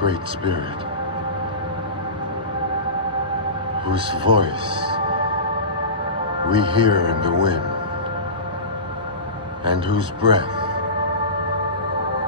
Great Spirit, whose voice we hear in the wind, and whose breath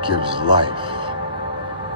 gives life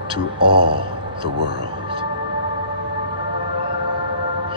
to all the world.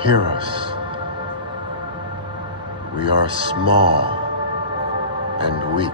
Hear us. We are small and weak.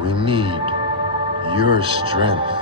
We need your strength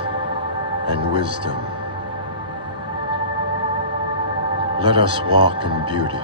and wisdom. Let us walk in beauty.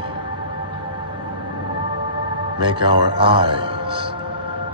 Make our eyes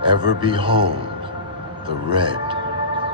ever behold the red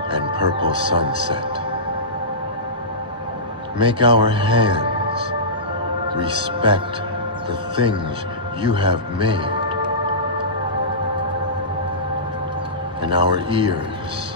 and purple sunset. Make our hands respect the things you have made, and our ears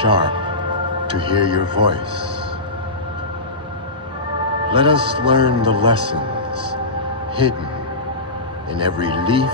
sharp to hear your voice. Let us learn the lessons hidden in every leaf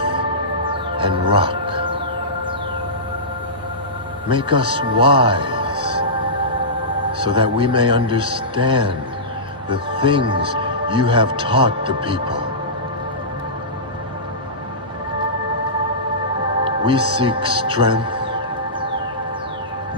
and rock. Make us wise so that we may understand the things you have taught the people. We seek strength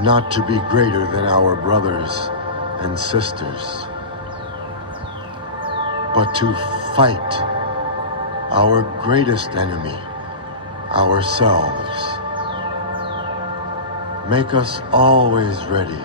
not to be greater than our brothers and sisters, but to fight our greatest enemy, ourselves. Make us always ready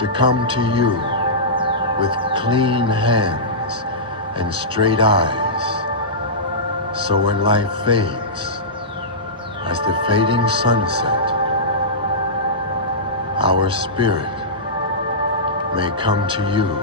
to come to you with clean hands and straight eyes, so when life fades as the fading sunset, our spirit may come to you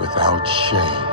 without shame.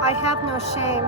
I have no shame.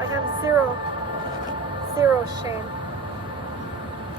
I have zero shame.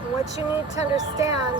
And what you need to understand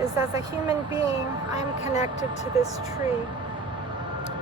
is, as a human being, I'm connected to this tree.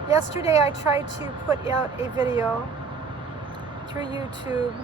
Yesterday I tried to put out a video through YouTube,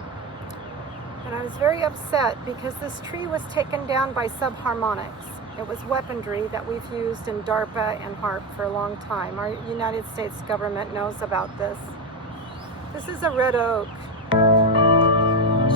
and I was very upset because this tree was taken down by Subharmonics. It was weaponry that we've used in DARPA and HARP for a long time. Our United States government knows about this. This is a red oak.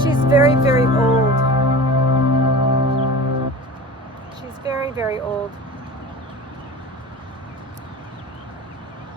She's very, very old. She's very, very old.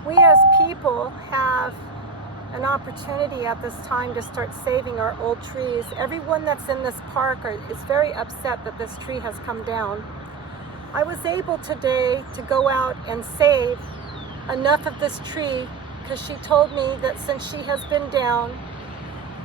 We as people have an opportunity at this time to start saving our old trees. Everyone that's in this park is very upset that this tree has come down. I was able today to go out and save enough of this tree because she told me that since she has been down,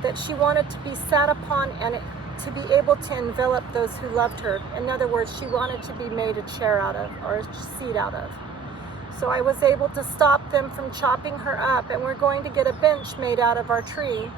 that she wanted to be sat upon and to be able to envelop those who loved her. In other words, she wanted to be made a chair out of, or a seat out of. So I was able to stop them from chopping her up, and we're going to get a bench made out of our tree.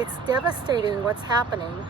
It's devastating what's happening.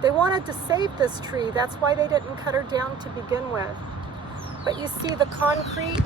They wanted to save this tree. That's why they didn't cut her down to begin with. But you see the concrete,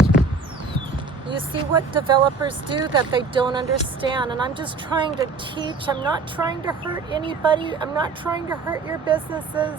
you see what developers do that they don't understand. And I'm just trying to teach. I'm not trying to hurt anybody. I'm not trying to hurt your businesses.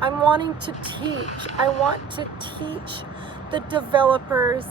I'm wanting to teach. I want to teach the developers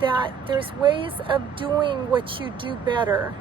that there's ways of doing what you do better.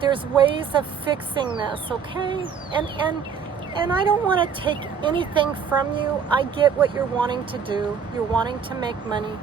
There's ways of fixing this, okay? And I don't want to take anything from you. I get what you're wanting to do. You're wanting to make money,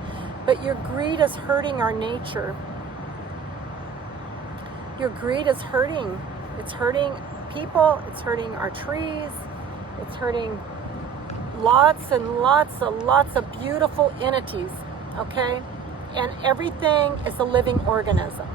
but your greed is hurting our nature. Your greed is hurting. It's hurting people. It's hurting our trees. It's hurting lots and lots of beautiful entities, okay? And everything is a living organism,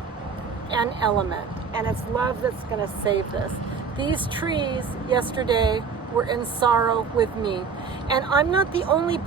an element, and it's love that's going to save this. These trees yesterday were in sorrow with me, and I'm not the only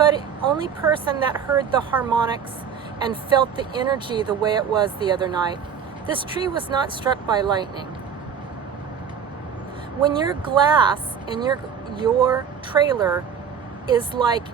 person that heard the harmonics and felt the energy the way it was the other night. This tree was not struck by lightning. When your glass in your trailer is like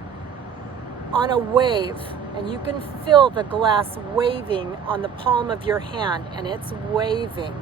on a wave, and you can feel the glass waving on the palm of your hand, and it's waving,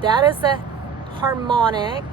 that is a harmonic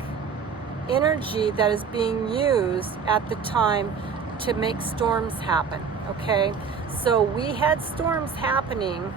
energy that is being used at the time to make storms happen. Okay, so we had storms happening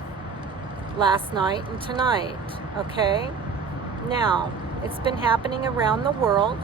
last night and tonight. Okay, now it's been happening around the world.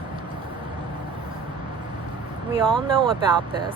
We all know about this.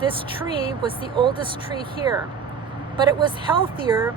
This tree was the oldest tree here, but it was healthier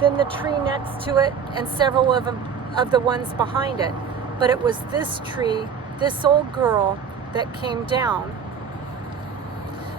than the tree next to it and several of the ones behind it. But it was this tree, this old girl, that came down.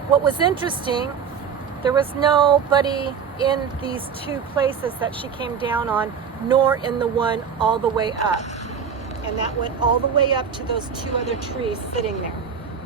What was interesting, there was nobody in these two places that she came down on, nor in the one all the way up. And that went all the way up to those two other trees sitting there.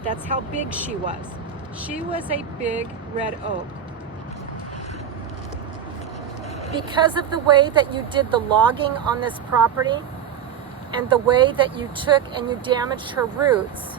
That's how big she was. She was a big red oak. Because of the way that you did the logging on this property and the way that you took and you damaged her roots,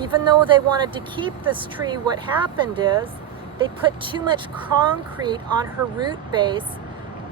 even though they wanted to keep this tree, what happened is they put too much concrete on her root base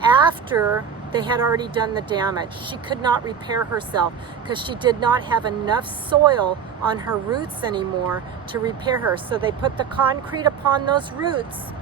after they had already done the damage. She could not repair herself because she did not have enough soil on her roots anymore to repair her. So they put the concrete upon those roots.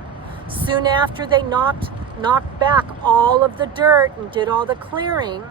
Soon after they knocked back all of the dirt and did all the clearing,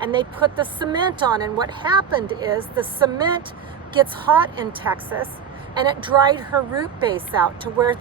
and they put the cement on. And what happened is the cement gets hot in Texas, and it dried her root base out to where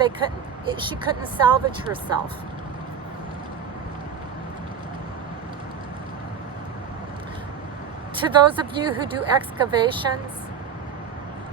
she couldn't salvage herself. To those of you who do excavations,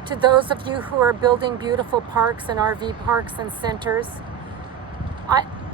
to those of you who are building beautiful parks and RV parks and centers,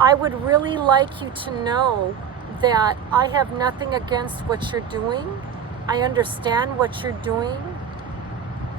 I would really like you to know that I have nothing against what you're doing. I understand what you're doing,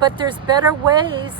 but there's better ways.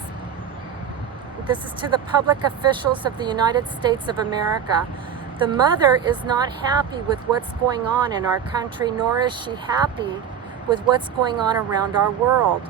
This is to the public officials of the United States of America. The mother is not happy with what's going on in our country, nor is she happy with what's going on around our world.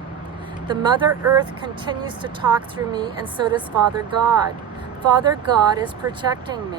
The Mother Earth continues to talk through me, and so does Father God. Father God is protecting me.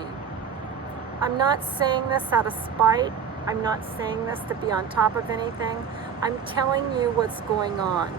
I'm not saying this out of spite. I'm not saying this to be on top of anything. I'm telling you what's going on.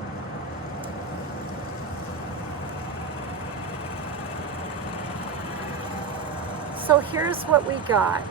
So here's what we got.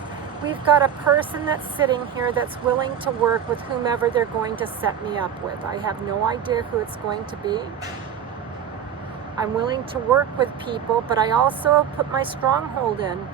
We've got a person that's sitting here that's willing to work with whomever they're going to set me up with. I have no idea who it's going to be. I'm willing to work with people, but I also put my stronghold in.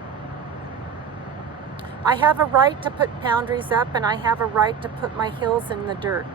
I have a right to put boundaries up, and I have a right to put my heels in the dirt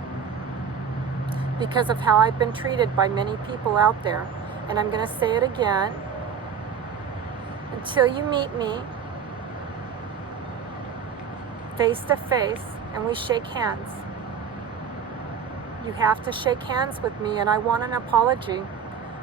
because of how I've been treated by many people out there. And I'm going to say it again. Until you meet me face to face and we shake hands, you have to shake hands with me, and I want an apology.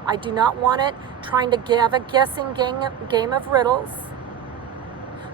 I do not want it trying to have a guessing game of riddles,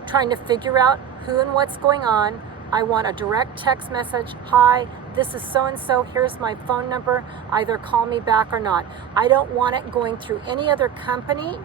trying to figure out who and what's going on. I want a direct text message. Hi, this is so-and-so. Here's my phone number. Either call me back or not. I don't want it going through any other company.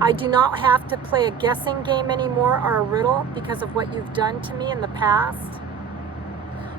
I do not have to play a guessing game anymore or a riddle because of what you've done to me in the past.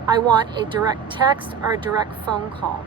I want a direct text or a direct phone call.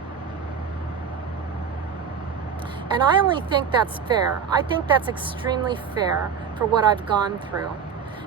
And I only think that's fair. I think that's extremely fair for what I've gone through.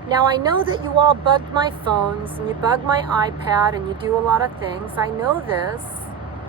Now, I know that you all bugged my phones and you bug my iPad and you do a lot of things. I know this.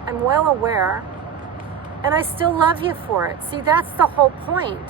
I'm well aware. And I still love you for it. See, that's the whole point.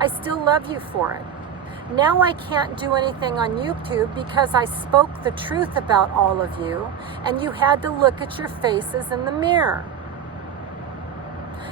I still love you for it. Now I can't do anything on YouTube because I spoke the truth about all of you, and you had to look at your faces in the mirror.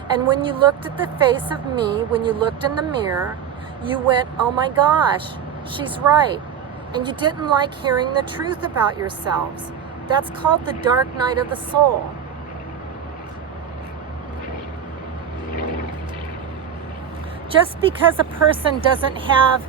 And when you looked at the face of me, when you looked in the mirror, you went, oh my gosh, She's right. And you didn't like hearing the truth about yourselves. That's called the dark night of the soul. Just because a person doesn't have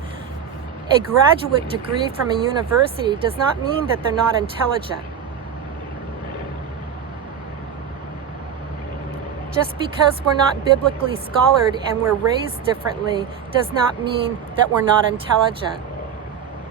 a graduate degree from a university does not mean that they're not intelligent. Just because we're not biblically scholared and we're raised differently does not mean that we're not intelligent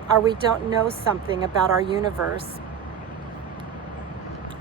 or we don't know something about our universe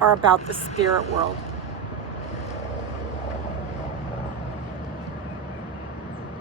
or about the spirit world.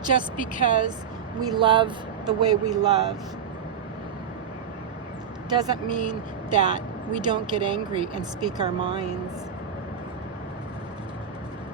Just because we love the way we love doesn't mean that we don't get angry and speak our minds.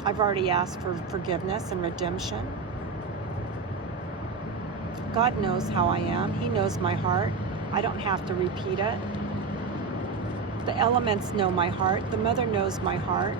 I've already asked for forgiveness and redemption. God knows how I am. He knows my heart. I don't have to repeat it. The elements know my heart. The mother knows my heart.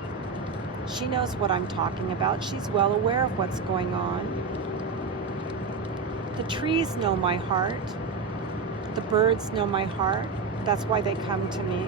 She knows what I'm talking about. She's well aware of what's going on. The trees know my heart. The birds know my heart. That's why they come to me.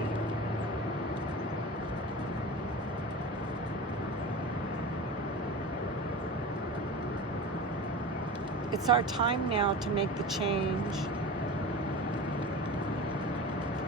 It's our time now to make the change.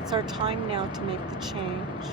It's our time now to make the change.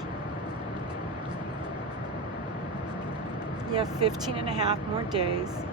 You have 15 and a half more days.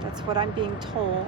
That's what I'm being told.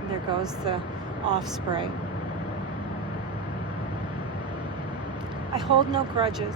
And there goes the off spray. I hold no grudges.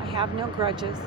I have no grudges.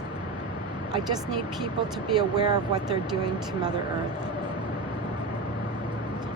I just need people to be aware of what they're doing to Mother Earth.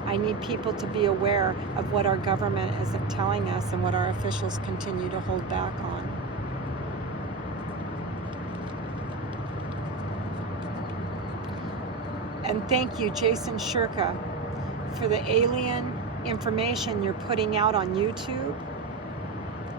I need people to be aware of what our government isn't telling us and what our officials continue to hold back on. And thank you, Jason Shurka, for the alien information you're putting out on YouTube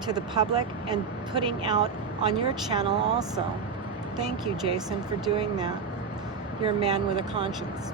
to the public and putting out on your channel also. Thank you, Jason, for doing that. You're a man with a conscience.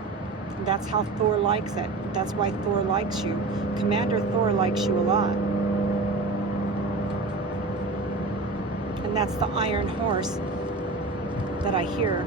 And that's how Thor likes it. That's why Thor likes you. Commander Thor likes you a lot. And that's the Iron Horse that I hear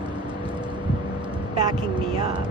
backing me up.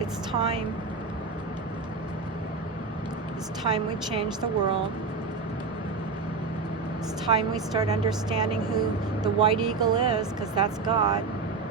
It's time. It's time we change the world. It's time we start understanding who the White Eagle is, because that's God.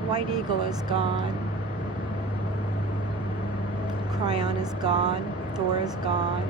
White Eagle is God. Kryon is God. Thor is God.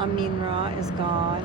Amin-Ra is God.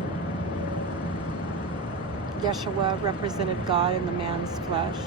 Yeshua represented God in the man's flesh.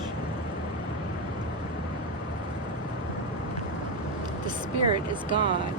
The Spirit is God.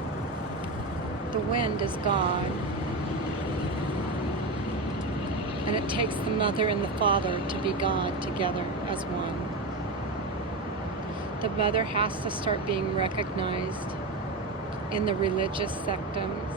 The wind is God. And it takes the Mother and the Father to be God together as one. The Mother has to start being recognized in the religious sectums.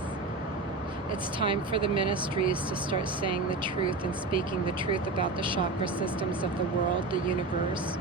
It's time for the ministries to start saying the truth and speaking the truth about the chakra systems of the world, the universe,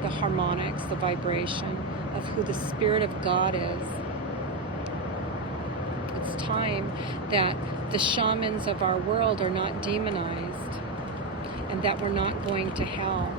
the harmonics, the vibration of who the Spirit of God is. It's time that the shamans of our world are not demonized and that we're not going to hell.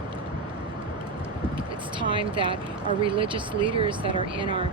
It's time that our religious leaders that are in our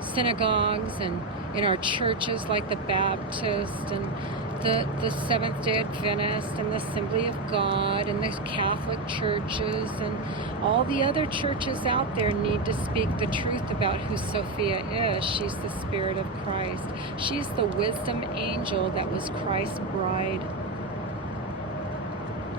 synagogues and in our churches like the Baptist and the Seventh-day Adventist and the Assembly of God and the Catholic churches and all the other churches out there need to speak the truth about who Sophia is. She's the Spirit of Christ. She's the wisdom angel that was Christ's bride.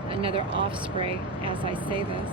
Another offspray as I say this.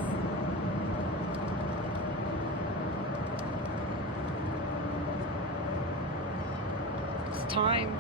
It's time.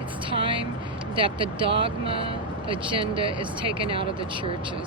It's time that the dogma agenda is taken out of the churches.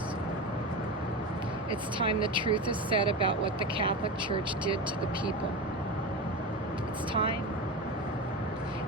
It's time the truth is said about what the Catholic Church did to the people. It's time.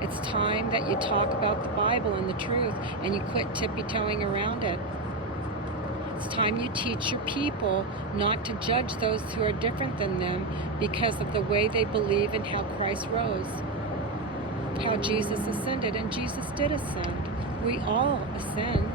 It's time that you talk about the Bible and the truth and you quit tippy-toeing around it. It's time you teach your people not to judge those who are different than them because of the way they believe in how Christ rose, how Jesus ascended, and Jesus did ascend. We all ascend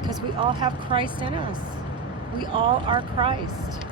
because we all have Christ in us. We all are Christ.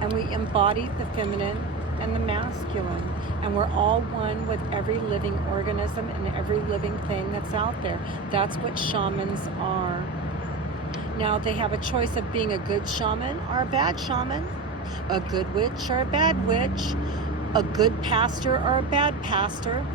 And we embody the feminine and the masculine. And we're all one with every living organism and every living thing that's out there. That's what shamans are. Now, they have a choice of being a good shaman or a bad shaman, a good witch or a bad witch, a good pastor or a bad pastor,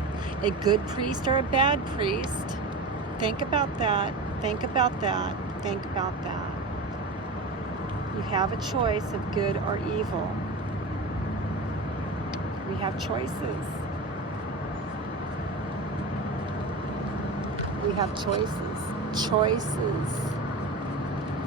a good priest or a bad priest. Think about that. Think about that. Think about that. You have a choice of good or evil. We have choices. We have choices. Choices.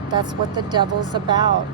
That's what the devil's about.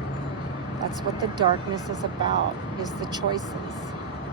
That's what the darkness is about, is the choices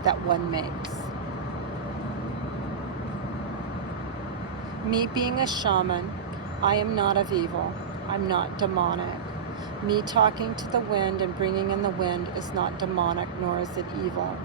that one makes. Me being a shaman, I am not of evil. I'm not demonic. Me talking to the wind and bringing in the wind is not demonic, nor is it evil.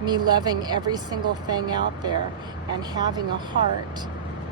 Me loving every single thing out there and having a heart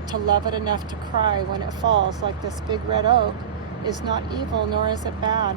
to love it enough to cry when it falls like this big red oak is not evil, nor is it bad,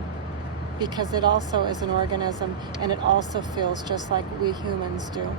because it also is an organism and it also feels just like we humans do.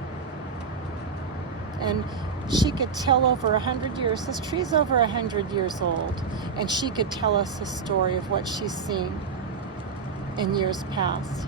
And she could tell over 100 years, this tree's over 100 years old, and she could tell us a story of what she's seen in years past.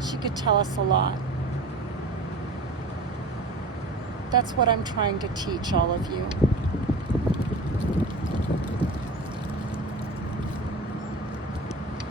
She could tell us a lot. That's what I'm trying to teach all of you.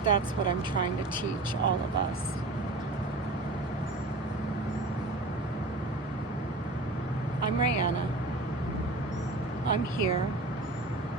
That's what I'm trying to teach all of us. I'm Rayanna. I'm here.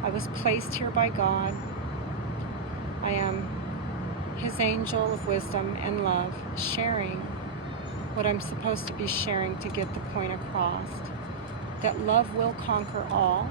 I was placed here by God. I am His angel of wisdom and love, sharing what I'm supposed to be sharing to get the point across. That love will conquer all.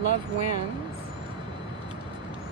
Love wins.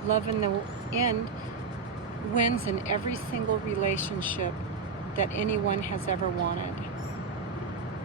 Love in the end wins in every single relationship that anyone has ever wanted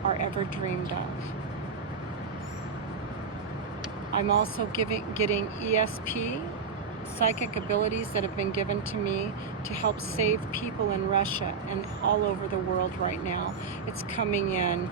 or ever dreamed of. I'm also getting ESP, psychic abilities that have been given to me to help save people in Russia and all over the world right now. It's coming in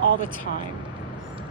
all the time.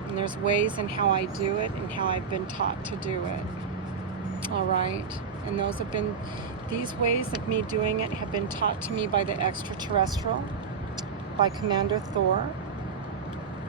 And there's ways in how I do it and how I've been taught to do it. All right? And these ways of me doing it have been taught to me by the extraterrestrial, by Commander Thor,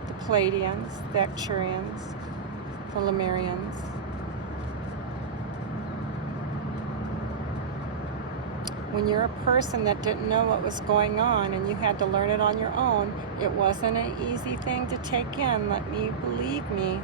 the Pleiadians, the Arcturians, the Lemurians. When you're a person that didn't know what was going on and you had to learn it on your own, it wasn't an easy thing to take in. Believe me.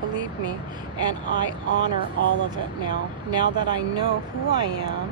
Believe me. And I honor all of it now. Now that I know who I am,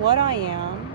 what I am,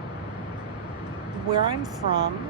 where I'm from,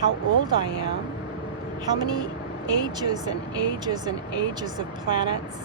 how old I am, how many ages and ages and ages of planets,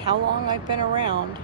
how long I've been around.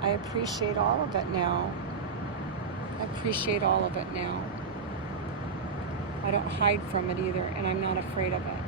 I appreciate all of it now. I appreciate all of it now. I don't hide from it either, and I'm not afraid of it.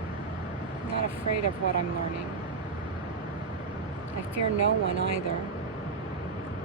I'm not afraid of what I'm learning. I fear no one either.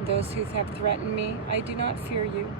Those who have threatened me, I do not fear you.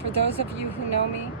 For those of you who know me,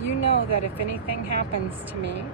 you know that if anything happens to me,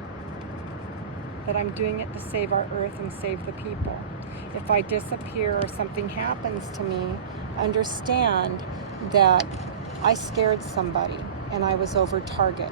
that I'm doing it to save our earth and save the people. If I disappear or something happens to me, understand that I scared somebody and I was over target,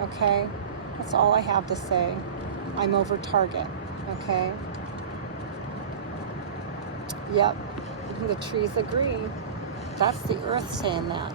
okay? That's all I have to say. I'm over target, okay? Yep, the trees agree. That's the earth saying that.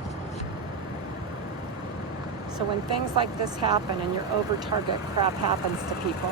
So when things like this happen and you're over target, crap happens to people.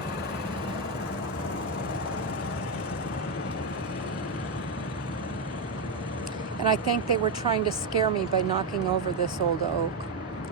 And I think they were trying to scare me by knocking over this old oak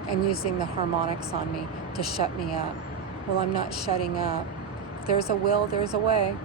and using the harmonics on me to shut me up. Well, I'm not shutting up. If there's a will, there's a way.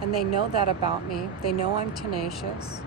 And they know that about me. They know I'm tenacious.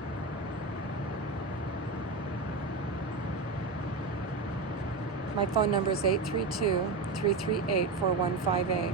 My phone number is 832-338-4158.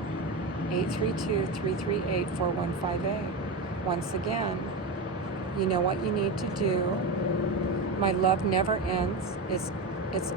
832-338-4158. Once again, you know what you need to do. My love never ends. It's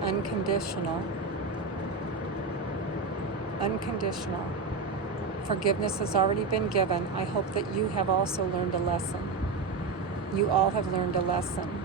unconditional. Unconditional. Forgiveness has already been given. I hope that you have also learned a lesson. You all have learned a lesson.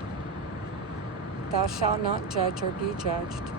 Thou shalt not judge or be judged.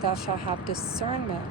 Thou shalt have discernment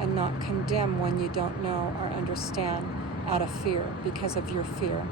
and not condemn when you don't know or understand out of fear, because of your fear,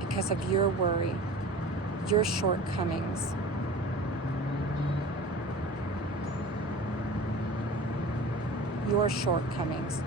because of your worry, your shortcomings. Your shortcomings.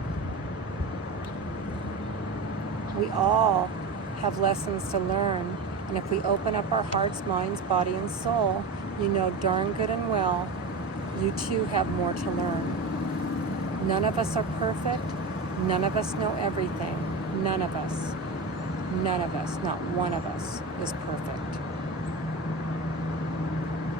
We all have lessons to learn, and if we open up our hearts, minds, body, and soul, you know darn good and well, you too have more to learn. None of us are perfect. None of us know everything. None of us. None of us, not one of us, is perfect.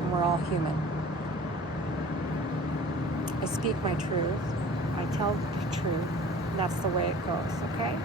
And we're all human. I speak my truth. I tell the truth. That's the way it goes, okay?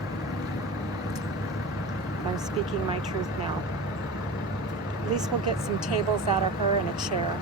I'm speaking my truth now. At least we'll get some tables out of her and a chair.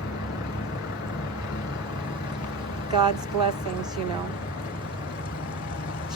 God's blessings, you know.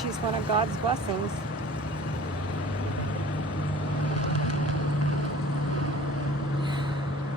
She's one of God's blessings.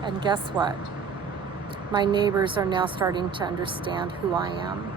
And guess what? My neighbors are now starting to understand who I am.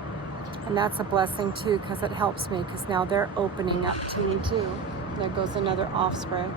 And that's a blessing too, because it helps me, because now they're opening up to me too. There goes another offspring.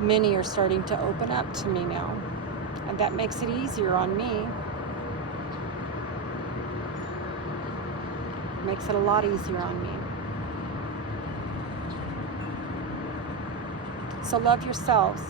Many are starting to open up to me now. And that makes it easier on me. Makes it a lot easier on me. So love yourselves.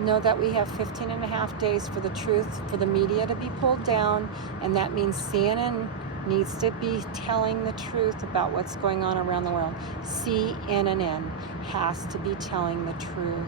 Know that we have 15 and a half days for the truth, for the media to be pulled down, and that means CNN needs to be telling the truth about what's going on around the world. CNN has to be telling the truth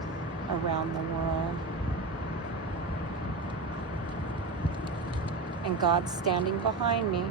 around the world. And God's standing behind me,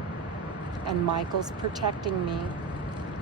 and Michael's protecting me,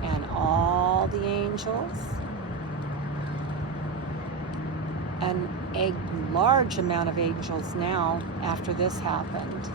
and all the angels, and a large amount of angels now after this happened.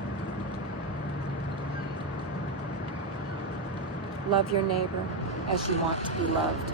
Love your neighbor as you want to be loved.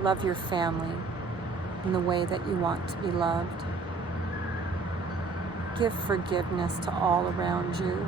Love your family in the way that you want to be loved. Give forgiveness to all around you.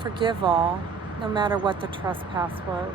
Forgive all, no matter what the trespass was.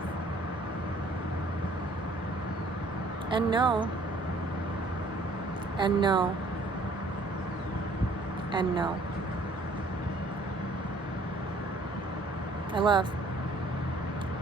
And know, and know, and know. I love.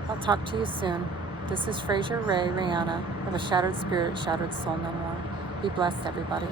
I'll talk to you soon. This is Fraser Ray Rihanna of A Shattered Spirit, Shattered Soul No More. Be blessed, everybody.